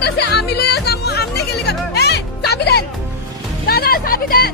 patient আছে আমি লইয়া যাবো আপনি গেলি এই চাবি দেন দাদা চাবি দেন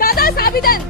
দাদা চাবি দেন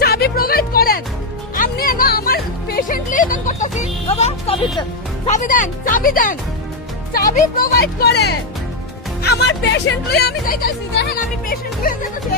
চাবি প্রোভাইড করেন আপনি না আমার পেশেন্ট লিয়ে দেন করতেছি বাবা চাবি দেন চাবি দেন চাবি দেন চাবি প্রোভাইড করেন আমার পেশেন্ট লইয়া আমি যাইতাছি দেখেন আমি পেশেন্ট লইয়া যাইতাছি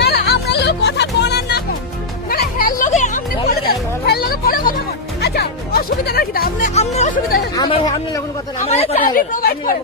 না না আমরা লোক কথা বলার না কোন না হেল লগে আপনি পড়ে দেন হেল লগে পড়ে কথা বল আচ্ছা অসুবিধা রাখি না আপনি আপনার অসুবিধা আমার আপনি লগন কথা না আমার চাবি প্রোভাইড করেন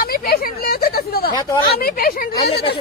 আমি পেশেন্ট লইয়া যাইতাছি দাদা আমি পেশেন্ট লইয়া যাইতাছি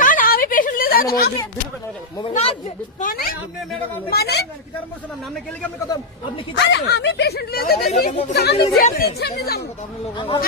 না না আমি পেশেন্ট লইয়া যাইতাছি মানে আপনি গেলি কেমন কথা আপনি কি আরে আমি পেশেন্ট লইয়া যাইতাছি আমি যেমনি ইচ্ছা যাব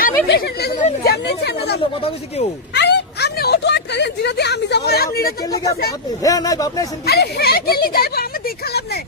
আমি পেশেন্ট লইয়া যাইতাছি যেমনি ইচ্ছা যাব কথা কইছি কেউ আরে আপনি অটো আটকালেন জিরোতে আমি যাব আপনি এটা গেলি কেমন হ্যাঁ নাই আপনি এসেন কি আরে হ্যাঁ গেলি যাইবো আমি দেখালাম না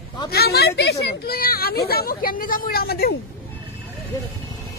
আমার পেশেন্ট লইয়া আমি যাব কেমনে যাব এটা আমাদের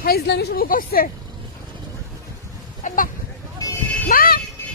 হাইজলামি শুরু করছে আব্বা মা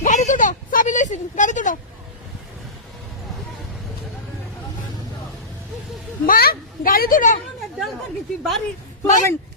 গাড়ি তুলো চাবি লইছি গাড়ি তুলো মা গাড়ি তুলো বাড়ি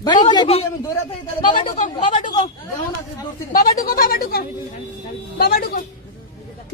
বাড়ি যাবি আমি দৌড়া থাকি তাহলে বাবা ঢুকো বাবা ঢুকো বাবা ঢুকো বাবা ঢুকো বাবা ঢুকো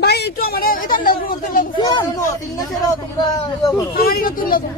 ভাই একটু আমার এটা লাগু করতে লাগু শুনো তিন মাসের তোমরা আমার এটা তুলে দাও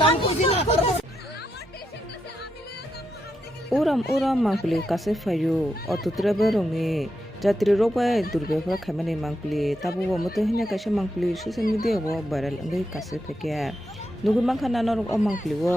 কাম কইছি না Uram mangpili kase fayu otutrebe rongi jatri rokbai durbefra khamani mangpili tabu bo moto hanya kaise mangpili social media wo viral ngai kase pheke nugun mangkhana norok o mangpili wo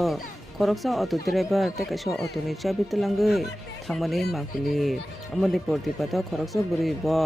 khoroksa auto driver te kaise auto ni chabi telangai thangmani mangpili amoni porti pata khoroksa buri bo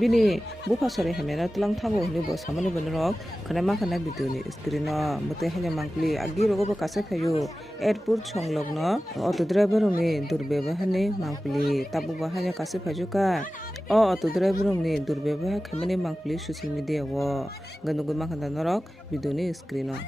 bini bufasore hamena telang thabo ni bo samani bonorok khana mangkhana video ni screen no moto hanya mangpili agi rogo bo kase fayu airport songlogno auto driver ni durbebahani mangpili tabu bo hanya kase phajuka o auto driver ni durbebah khamani mangpili social media wo ganugun mangkhana norok video ni screen no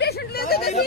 patient লইয়া যাইতাছি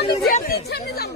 আমি যেমনি ইচ্ছা যাব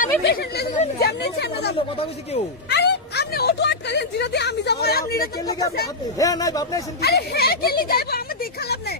আমি patient লইয়া যাইতাছি যেমনি ইচ্ছা যাব কথা কইছি কেউ আরে আপনি অটো আটকালেন জিরোতে আমি যাব আপনি এটা গেলি কেমন হ্যাঁ নাই আপনি এসেন কি আরে হ্যাঁ গেলি যাইবো আমি দেখালাম না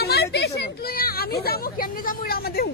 আমার পেশেন্ট লইয়া আমি যাব কেমনে যাব এটা আমাদের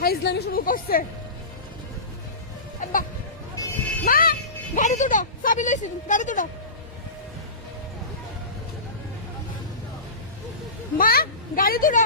হাইজলামি শুরু করছে আব্বা মা গাড়ি তুলো চাবি লইছি গাড়ি তুলো মা গাড়ি তুলো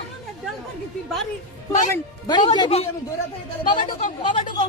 বাড়ি বাড়ি যাবি আমি দৌড়া থাকি তাহলে বাবা ঢুকো বাবা ঢুকো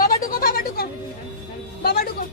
বাবা ঢুকো বাবা ঢুকো বাবা ঢুকো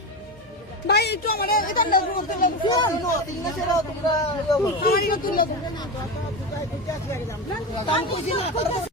ভাই একটু আমার এটা লাগু করতে লাগু শুনো তিন মাসের তোমরা আমার এটা তুলে দাও কাম কইছি না